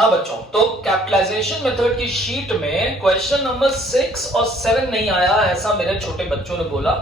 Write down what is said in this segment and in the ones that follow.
हाँ बच्चों, तो कैपिटलाइजेशन मेथड की शीट में क्वेश्चन नंबर 6 और 7 नहीं आया, ऐसा मेरे छोटे बच्चों ने बोला,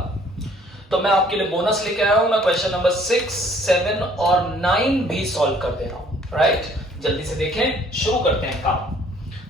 तो मैं आपके लिए बोनस लेके आया हूं। मैं क्वेश्चन नंबर 6, 7 और 9 भी सॉल्व कर दे रहा हूं। राइट, जल्दी से देखें, शुरू करते हैं काम।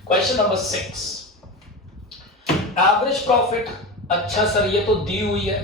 Question number 6, average profit. अच्छा सर, ये तो दी हुई है,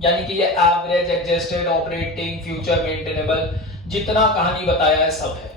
यानी कि ये average, adjusted, operating, future maintainable, जितना कहानी बताया है सब है,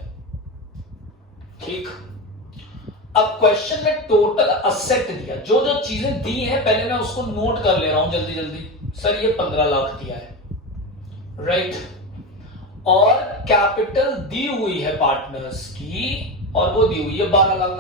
ठीक। अब क्वेश्चन में टोटल असेट दिया, जो जो चीजें दी हैं पहले मैं उसको नोट कर ले रहा हूं जल्दी जल्दी। सर ये 15 लाख दिया है, राइट, और कैपिटल दी हुई है पार्टनर्स की, और वो दी हुई है 12 लाख,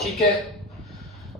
ठीक है।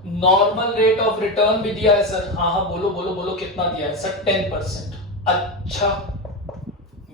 नॉर्मल रेट ऑफ रिटर्न भी दिया है सर। हाँ हाँ, बोलो बोलो बोलो, कितना दिया है सर? 10%। अच्छा,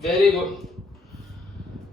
वेरी गुड,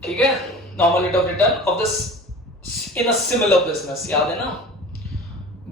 ठीक है। Normal rate of return of this in a similar business, याद है ना।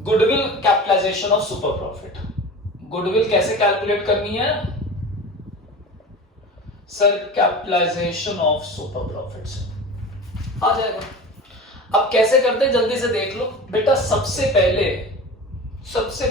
Goodwill capitalization of super profit. Goodwill कैसे कैलकुलेट करनी है sir? Capitalization of super profit से आ जाएगा। अब कैसे करते हैं जल्दी से देख लो बेटा। सबसे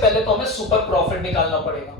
पहले तो हमें सुपर प्रॉफिट निकालना पड़ेगा।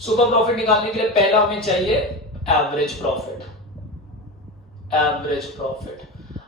सुपर प्रॉफिट निकालने के लिए पहला हमें चाहिए एवरेज प्रॉफिट। एवरेज प्रॉफिट,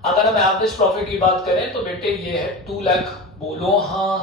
अगर हम एवरेज प्रॉफिट की बात करें तो बेटे ये है 2 लाख, बोलो हाँ।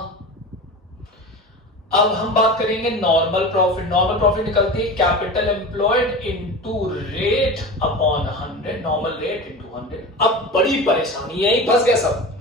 अब हम बात करेंगे नॉर्मल प्रॉफिट। नॉर्मल प्रॉफिट निकलती है capital employed into rate upon 100, normal rate into 100। अब बड़ी परेशानी, यही फंस गए सब।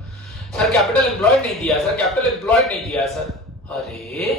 सर कैपिटल एम्प्लॉयड नहीं दिया सर, कैपिटल एम्प्लॉयड नहीं दिया सर। अरे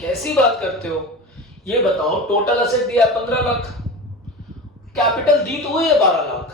कैसी बात करते हो? ये बताओ, टोटल असेट दिया 15 लाख, कैपिटल दी तो हुई है 12 लाख।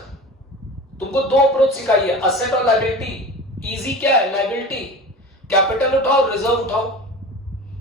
तुमको 2 अप्रोच सिखाई है, असेट और लायबिलिटी। इजी क्या है? लायबिलिटी, कैपिटल उठाओ, रिजर्व उठाओ।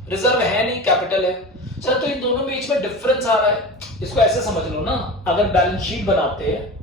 रिजर्व है नहीं, कैपिटल है। सर तो इन दोनों बीच में डिफरेंस आ रहा है, इसको ऐसे समझ लो ना। अगर बैलेंस शीट बनाते हैं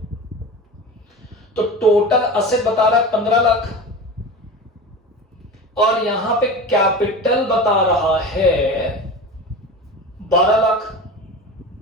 तो टोटल असेट बता रहा है 15 लाख, और यहां पे कैपिटल बता रहा है 12 लाख।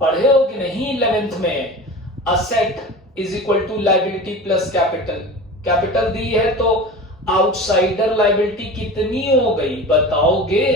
पढ़े हो कि नहीं 11th में? Asset is equal to liability plus capital. Capital दी है तो आउटसाइडर लायबिलिटी कितनी हो गई बताओगे?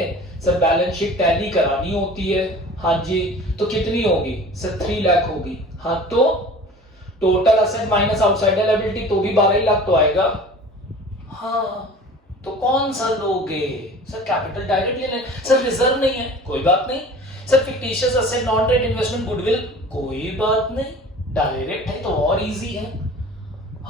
सर बैलेंस शीट टैली करानी होती है। हाँ जी, तो कितनी होगी सर? 3 लाख होगी। हाँ तो total asset minus outsider liability तो भी 12 लाख तो आएगा। हाँ, तो कौन सा लोगे सर? कैपिटल डायरेक्ट ले लें। सर रिजर्व नहीं है, कोई बात नहीं। Sir fictitious asset, non trade investment, goodwill, कोई बात नहीं, डायरेक्ट है तो और इजी है।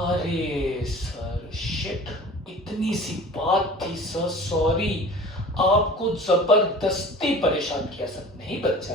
अरे सर शिट, इतनी सी बात थी सर, सॉरी, आपको जबरदस्ती परेशान किया सर। नहीं बच्चा,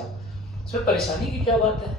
इसमें परेशानी की क्या बात है?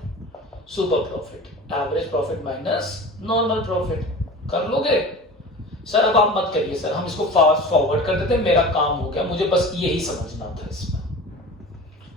Super profit, average profit minus normal profit, कर लोगे सर? अब आप मत करिए सर, हम इसको फास्ट फॉरवर्ड कर देते हैं, मेरा काम हो गया, मुझे बस यही समझना था इसमें।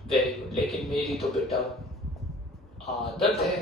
वेरी गुड, लेकिन मेरी तो बेटा आदत है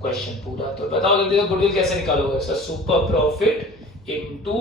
क्वेश्चन पूरा, तो बताओ जल्दी से गुडविल कैसे निकालोगे sir? Super profit into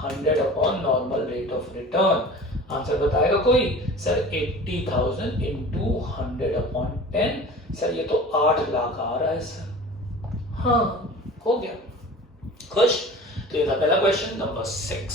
100 upon normal rate of return. Answer बताएगा कोई? Sir 80,000 into 100 upon 10। सर ये तो 8 लाख आ रहा है सर। हाँ, हो गया, खुश? तो ये था पहला क्वेश्चन नंबर 6।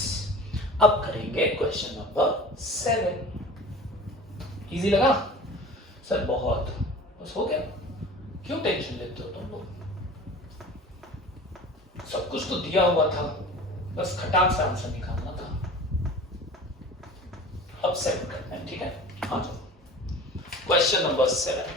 अब करेंगे क्वेश्चन नंबर 7। इजी लगा सर? बहुत, बस हो गया। क्यों टेंशन लेते हो तुम लोग? सब कुछ तो दिया हुआ था, बस खटाक से आंसर निकालना था। अब 7 करते हैं, ठीक है? हाँ चलो, क्वेश्चन नंबर 7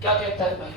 क्या कहता है भाई?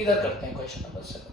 इधर करते हैं question number 7।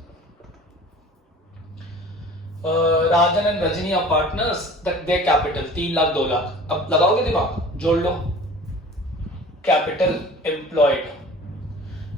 Rajan and Rajni are partners, they capital 3 lakh 2 lakh. अब लगाओगे दिमाग, जोड़ लो। कैपिटल एम्प्लॉयड,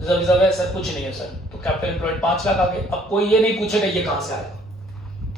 रिजर्व है सर, कुछ नहीं है सर, तो कैपिटल एम्प्लॉयड 5 लाख आ गए। अब कोई ये नहीं पूछेगा ये कहां से आया,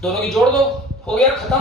दोनों की जोड़ दो, हो गया, खत्म।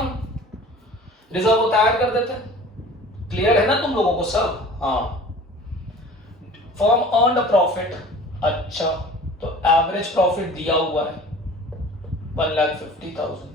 रिजर्व को तैयार कर देते हैं। क्लियर है ना तुम लोगों को सब? हाँ। फर्म अर्न्ड अ प्रॉफिट, अच्छा, तो एवरेज प्रॉफिट दिया हुआ है 1,50,000।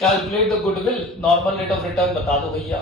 Calculate the goodwill, normal rate of return बता दो भैया।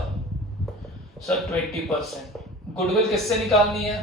सर 20%। गुडविल किससे निकालनी है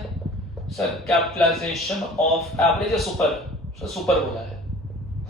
सर? कैपिटलाइजेशन ऑफ एवरेज या सुपर? सर सुपर बोला है,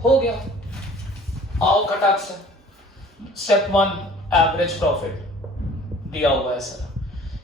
हो गया, आओ खटाक से। स्टेप 1 एवरेज प्रॉफिट दिया हुआ है sir.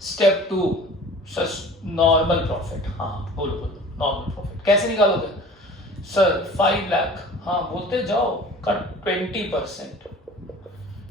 Step 2 sir normal profit, हाँ बोलो नॉर्मल प्रॉफिट कैसे निकालोगे सर? 5 लाख, हाँ बोलते जाओ, कट 20%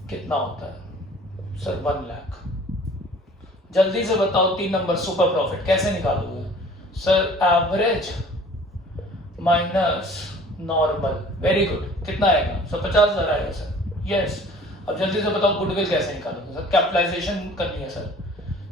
कितना होता है सर? 1 लाख। जल्दी से बताओ 3 नंबर सुपर प्रॉफिट कैसे निकालोगे sir? Average minus normal, very good, कितना आएगा सर? 50,000 आएगा सर, यस। अब जल्दी से बताओ गुडविल कैसे निकालोगे सर? कैपिटलाइजेशन करनी है सर।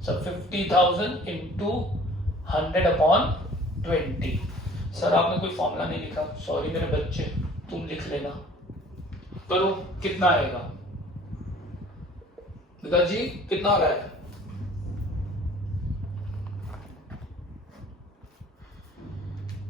Sir 50,000 into 100/20। सर आपने कोई फॉर्मूला नहीं लिखा, सॉरी मेरे बच्चे, तुम लिख लेना। करो, कितना आएगा विकास जी, कितना आ रहा है?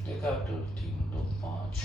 देखा 2 3 2 5,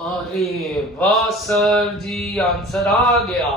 अरे वाह सर जी, आंसर आ गया,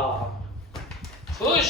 खुश,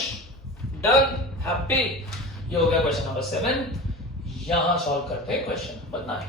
डन, हैप्पी। ये हो गया क्वेश्चन नंबर 7। यहां सॉल्व करते हैं क्वेश्चन नंबर 9।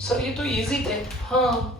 सर ये तो इजी थे, हाँ।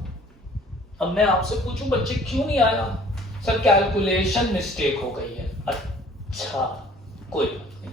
अब मैं आपसे पूछूं बच्चे क्यों नहीं आया? सर कैलकुलेशन मिस्टेक हो गई है। अच्छा कोई बात नहीं,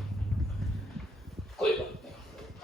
कोई बात नहीं,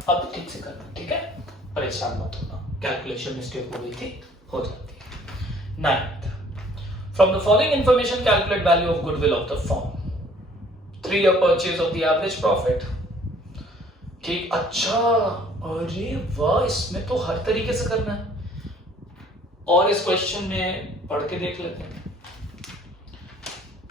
अब ठीक से करना, ठीक है, परेशान मत होना। कैलकुलेशन मिस्टेक हो गई थी, हो जाती है। 9th, from the following information calculate value of goodwill of the firm. 3-year purchase of the average profit. ठीक, अच्छा, अरे वाह, इसमें तो हर तरीके से करना है। और इस क्वेश्चन में पढ़ के देख लेते हैं।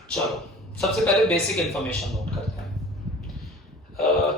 चलो सबसे पहले बेसिक इंफॉर्मेशन नोट करते हैं।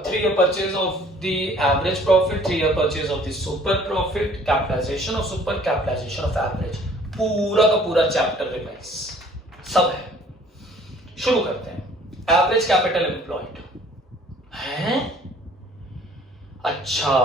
3-year purchase of the average profit, 3-year purchase of the super profit, capitalization of super, capitalization of average, पूरा का पूरा चैप्टर रिवाइज सब है। शुरू करते हैं। एवरेज कैपिटल एम्प्लॉयड है, अच्छा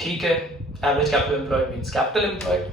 ठीक है। Average capital employed means capital employed,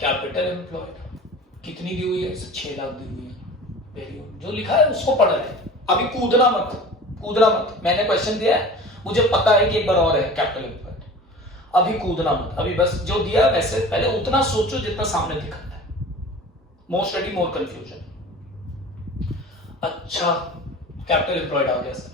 capital employed कितनी दी हुई है? 6 लाख दी हुई है, वेरी गुड। जो लिखा है उसको पढ़ रहे हैं, अभी कूदना मत, कूदना मत। मैंने क्वेश्चन दिया है, मुझे पता है कि एक बार और है कैपिटल एम्प्लॉयड, अभी कूदना मत, अभी बस जो दिया वैसे पहले उतना सोचो जितना सामने दिखा है। More study more confusion. अच्छा कैपिटल एम्प्लॉयड आ गया सर।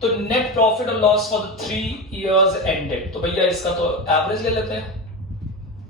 तो नेट प्रॉफिट और loss for the 3 years ended, तो भैया इसका तो एवरेज ले लेते हैं।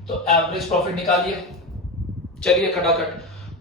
तो एवरेज प्रॉफिट निकालिए, चलिए खटाखट।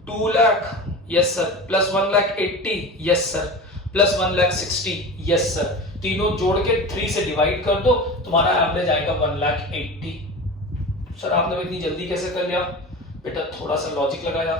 2 lakh, yes sir, plus 1,80,000, yes sir, plus 1,60,000, yes sir. तीनों जोड़ के 3 से डिवाइड कर दो, तुम्हारा एवरेज आएगा 1,80,000। सर आपने इतनी जल्दी कैसे कर लिया? बेटा थोड़ा सा लॉजिक लगाया।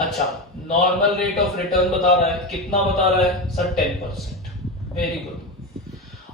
अच्छा, नॉर्मल रेट ऑफ रिटर्न बता रहा है, कितना बता रहा है सर? 10%, very good.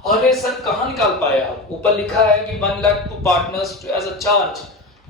अरे सर कहां निकाल पाए आप? ऊपर लिखा है कि 1 lakh to partners as a charge.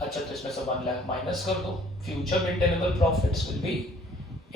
अच्छा तो इसमें से 1 लाख माइनस कर दो, future maintainable profits will be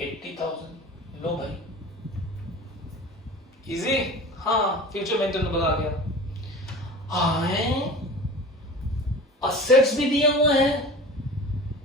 80,000। लो भाई, इजी, हाँ फ्यूचर मेंटेनेबल आ गया। असेट्स भी दिया हुआ है,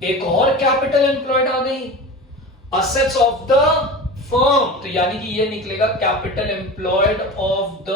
एक और कैपिटल एम्प्लॉयड आ गई, असेट्स ऑफ द फर्म, तो यानी कि ये निकलेगा capital employed of the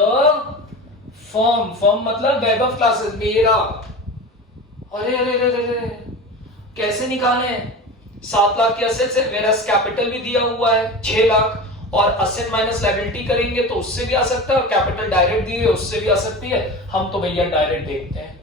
firm. Firm मतलब वैभव क्लासेस, मेरा। अरे अरे अरे अरे कैसे निकाले? 7 लाख के असेट्स है, मेरा कैपिटल भी दिया हुआ है 6 लाख, और असेट माइनस लायबिलिटी करेंगे तो उससे भी आ सकता है, और कैपिटल डायरेक्ट दी है उससे भी आ सकती है। हम तो भैया डायरेक्ट देखते हैं।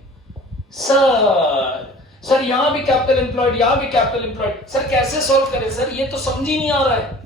सर यहां भी कैपिटल एम्प्लॉयड, यहां भी कैपिटल एम्प्लॉयड, सर कैसे सॉल्व करें सर? ये तो समझ ही नहीं आ रहा है।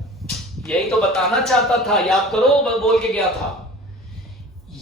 यही तो बताना चाहता था, याद करो, बोल के गया था।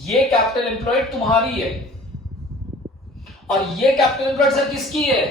ये कैपिटल एम्प्लॉयड तुम्हारी है, और ये कैपिटल एम्प्लॉयड सर किसकी है?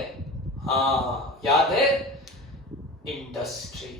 हाँ याद है, इंडस्ट्री।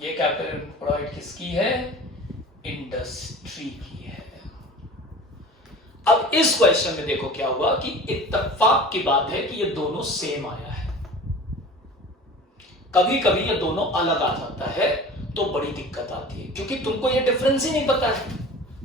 ये कैपिटल एम्प्लॉयड किसकी है? इंडस्ट्री की है। अब इस क्वेश्चन में देखो क्या हुआ कि इत्तेफाक की बात है कि ये दोनों सेम आया है। कभी कभी ये दोनों अलग आ जाता है तो बड़ी दिक्कत आती है, क्योंकि तुमको ये डिफरेंस ही नहीं पता है।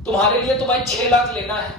तुम्हारे लिए तो भाई 6 लाख लेना है,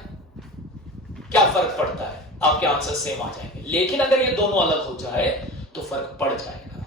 क्या फर्क पड़ता है? आपके आंसर सेम आ जाएंगे। लेकिन अगर ये दोनों अलग हो जाए तो फर्क पड़ जाएगा।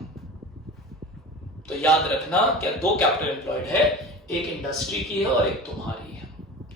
तो याद रखना कि 2 कैपिटल एम्प्लॉयड है, एक इंडस्ट्री की है और एक तुम्हारी है।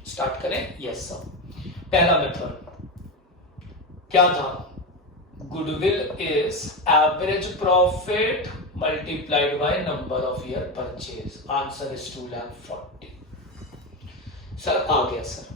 स्टार्ट करें? Yes sir. पहला मेथड क्या था? Goodwill is average profit multiplied by number of year purchase, answer is 2,40,000। Sir आ गया sir.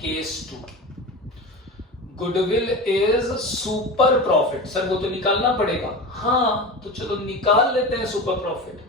Case 2, goodwill is super profit. Sir वो तो निकालना पड़ेगा। हाँ तो चलो निकाल लेते हैं, सुपर प्रॉफिट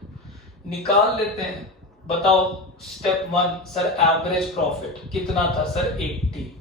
निकाल लेते हैं। बताओ स्टेप 1 सर, एवरेज प्रॉफिट कितना था सर? 80।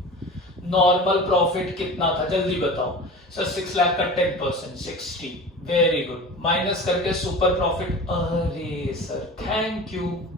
नॉर्मल प्रॉफिट कितना था? जल्दी बताओ सर। 6 लाख का 10% 60। Very good. माइनस करके सुपर प्रॉफिट, अरे sir thank you,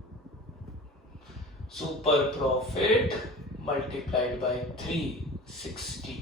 super profit multiplied bye 360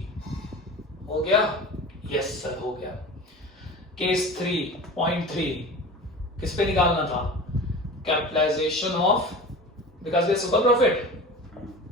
हो गया? यस सर हो गया। केस 3.3 किस पे निकालना था? कैपिटलाइजेशन ऑफ, बिकॉज ये super profit,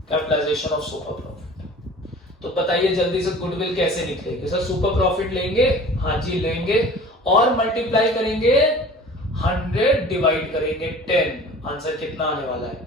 capitalization of super profit. तो बताइए जल्दी से गुडविल कैसे निकलेगी? सर सुपर प्रॉफिट लेंगे, हाँ जी लेंगे, और मल्टीप्लाई करेंगे 100 डिवाइड करेंगे 10। आंसर कितना आने वाला है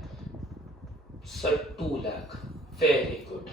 सर? 2 लाख। Very good.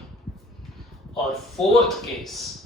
और fourth case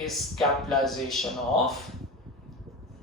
is capitalisation of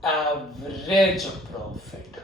average profit.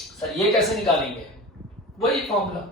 Sir ये कैसे निकालेंगे? वही फॉर्मूला।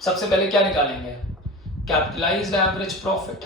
सबसे पहले क्या निकालेंगे? Capitalised average profit.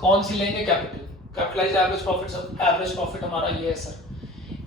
कौन सी लेंगे? Capitalised average profit. Sir average profit हमारा ये है sir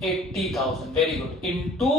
80,000। Very good. Into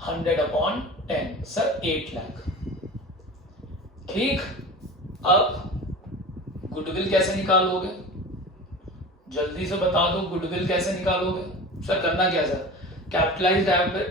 100/10 sir 8 lakh. ठीक। अब गुडविल कैसे निकालोगे? जल्दी से बता दो, गुडविल कैसे निकालोगे? सर करना क्या sir? Capitalised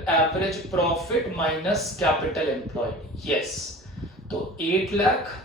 average profit minus capital employed. Yes, तो 8 लाख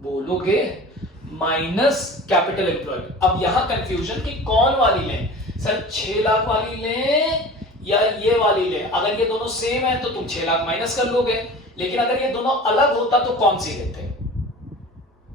बोलोगे माइनस कैपिटल एम्प्लॉयड। अब यहां कंफ्यूजन कि कौन वाली लें? सर 6 लाख वाली लें या ये वाली लें? अगर ये दोनों सेम है तो तुम 6 लाख माइनस कर लोगे, लेकिन अगर ये दोनों अलग होता तो कौन सी लेते?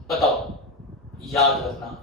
बताओ। याद रखना,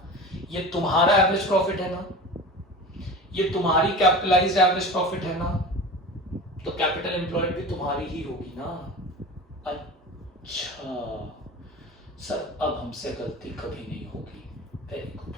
ये तुम्हारा एवरेज प्रॉफिट है ना, ये तुम्हारी कैपिटलाइज्ड एवरेज प्रॉफिट है ना, तो कैपिटल एम्प्लॉयड भी तुम्हारी ही होगी ना। अच्छा सर, अब हमसे गलती कभी नहीं होगी। Very good.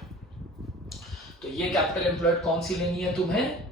तो ये कैपिटल एम्प्लॉयड कौन सी लेनी है तुम्हें?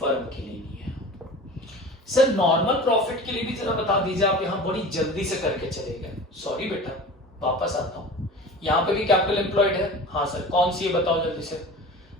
फर्म की लेनी है। सर नॉर्मल प्रॉफिट के लिए भी जरा बता दीजिए, आप यहां बड़ी जल्दी से करके चले गए। सॉरी बेटा, वापस आता हूं। यहां पे भी कैपिटल एम्प्लॉयड है। हाँ सर, कौन सी है बताओ जल्दी से?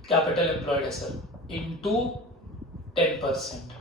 कैपिटल एम्प्लॉयड है सर, इनटू 10%।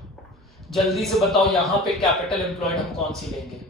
जल्दी से बताओ यहां पे कैपिटल एम्प्लॉयड हम कौन सी लेंगे?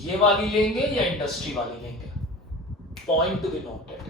ये वाली लेंगे या इंडस्ट्री वाली लेंगे? पॉइंट टू बी नोटेड,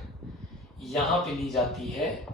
यहां पे ली जाती है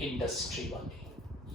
इंडस्ट्री वाली।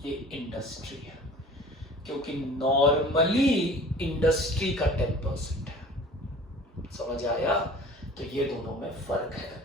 ये इंडस्ट्री है क्योंकि नॉर्मली इंडस्ट्री का 10% है। समझ आया? तो ये दोनों में फर्क है,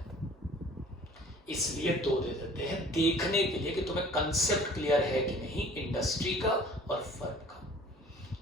इसलिए 2 दे देते हैं देखने के लिए कि तुम्हें कंसेप्ट क्लियर है कि नहीं इंडस्ट्री का और फर्म का।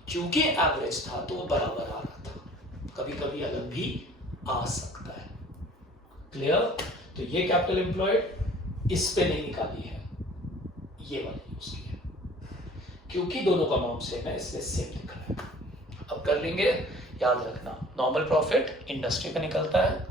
क्योंकि एवरेज था तो वो बराबर आ रहा था, कभी कभी अलग भी आ सकता है। क्लियर? तो ये कैपिटल एम्प्लॉयड इस पे नहीं निकाली है, ये वाली यूज की है, क्योंकि दोनों का अमाउंट सेम है इसलिए सेम दिख रहा है। अब कर लेंगे। याद रखना, नॉर्मल प्रॉफिट इंडस्ट्री पे निकलता है,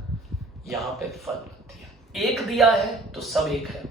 यहां पे फर्म लगती है। एक दिया है तो सब एक है,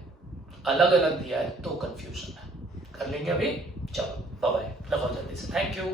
अलग अलग दिया है तो कंफ्यूजन है। कर लेंगे अभी। चलो बाय बाय, लगाओ जल्दी से। Thank you.